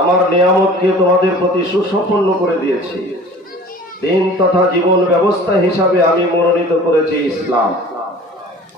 আমার নিয়ামতকে তোমাদের প্রতি সুসম্পন্ন করে দিয়েছি। দিন তথা জীবন ব্যবস্থা হিসাবে আমি মনোনীত করেছি ইসলাম।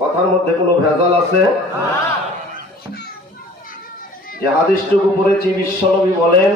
কথার মধ্যে কোনো ভেজাল আছে? যে হাদিসটুকু পড়েছি, বিশ্বনবী বলেন,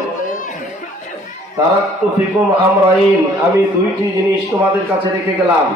তারাক্তু ফিকুম আমরাইন, আমি দুইটি জিনিস তোমাদের কাছে রেখে গেলাম।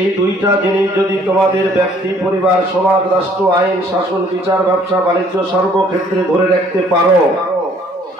এই দুইটা জিনিস যদি তোমাদের ব্যক্তি, পরিবার, সমাজ, রাষ্ট্র, আইন, শাসন, বিচার, ব্যবসা, বাণিজ্য সর্বক্ষেত্রে ধরে রাখতে পারো,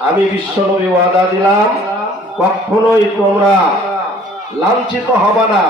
আমি বিশ্বনবী ওয়াদা দিলাম কখনোই তোমরা লাঞ্ছিত হবে না।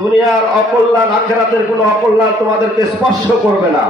দুনিয়ার অকল্যাণ, আখিরাতের কোনো অকল্যাণ তোমাদেরকে স্পর্শ করবে না।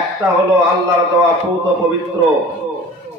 একটা হলো আল্লাহর দেওয়া পূত পবিত্র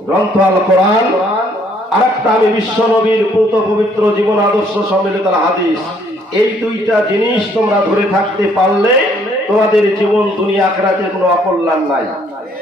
গ্রন্থ আল কোরআন, আর একটা আমি বিশ্বনবীর পূত পবিত্র জীবন আদর্শ সম্মিলিত হাদিস। এই দুইটা জিনিস তোমরা ধরে থাকতে পারলে তোমাদের জীবন, দুনিয়া, আখিরাতের কোনো অকল্যাণ নাই।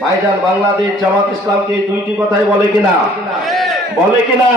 ভাইজান, বাংলাদেশ জামাত ইসলামকে এই দুইটি কথাই বলে কিনা? বলে কিনা?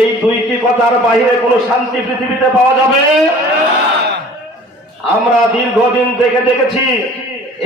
এই দুইটি কথার বাইরে কোনো শান্তি পৃথিবীতে পাওয়া যাবে? আমরা দীর্ঘদিন থেকে দেখেছি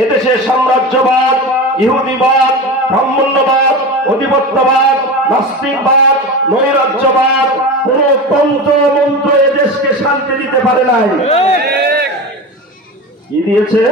এদেশে সাম্রাজ্যবাদ, ইহুদিবাদ, ব্রাহ্মণ্যবাদ, অধিপত্যবাদ, নাস্তিকবাদ, নৈরাজ্যবাদ, কোন তন্ত্র মন্ত্র এদেশকে শান্তি দিতে পারে নাই। কি দিয়েছে?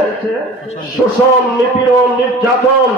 শোষণ, নিপীড়ন, নির্যাতন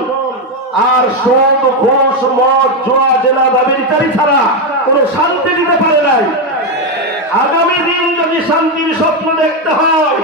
আর সুদ, ঘুষ, মদ, জুয়া, জেনা, ব্যভিচারী ছাড়া কোন শান্তি দিতে পারে নাই। আগামী দিন যদি শান্তির স্বপ্ন দেখতে হয়,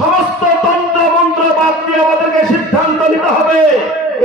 সমস্ত তন্ত্র মন্ত্র বাদ দিয়ে আমাদেরকে সিদ্ধান্ত নিতে হবে।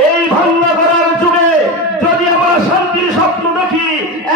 এই ভাঙা করার যুগে যদি আমরা শান্তির স্বপ্ন দেখি,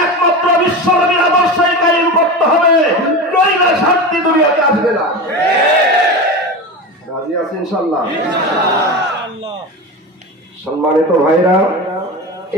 একমাত্র বিশ্বনবীর আদর্শই কায়েম করতে হবে, নইলে শান্তি দুনিয়াতে আসবে না। রাজি আছেন ইনশাআল্লাহ? সম্মানিত ভাইরা,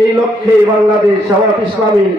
এই লক্ষ্যে বাংলাদেশ জামাত ইসলামী,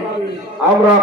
আমরা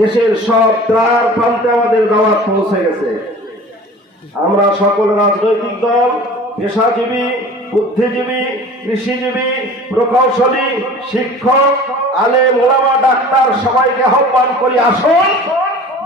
দেশের সব দ্বার প্রান্তে আমাদের দাওয়াত পৌঁছে গেছে। আমরা সকল রাজনৈতিক দল, পেশাজীবী, বুদ্ধিজীবী, কৃষিজীবী, প্রকৌশলী, শিক্ষক, আলেম, ওলামা, ডাক্তার সবাইকে আহ্বান করি, আসুন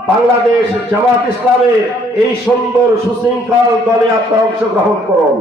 বাংলাদেশ জামাত ইসলামের এই সুন্দর সুশৃঙ্খল দলে আপনারা অংশগ্রহণ করুন।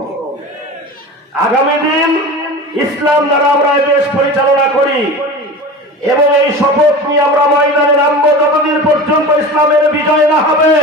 আগামী দিন ইসলাম দ্বারা আমরা দেশ পরিচালনা করি এবং এই শপথ নিয়ে আমরা ময়দানে নামবো, যতদিন পর্যন্ত ইসলামের বিজয় না হবে,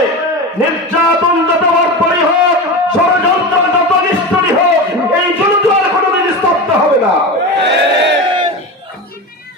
নির্যাতন যত বর্বরই হোক, ষড়যন্ত্র যত নিষ্ঠুরই হোক, এই জুলুম কোনদিন স্তব্ধ হবে না।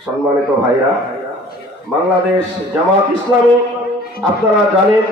সম্মানিত ভাইরা, বাংলাদেশ জামাত ইসলামী আপনারা জানেন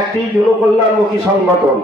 একটি জনকল্যাণমুখী সংগঠন।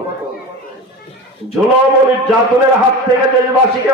জুলুম ও নির্যাতনের হাত থেকে দেশবাসীকে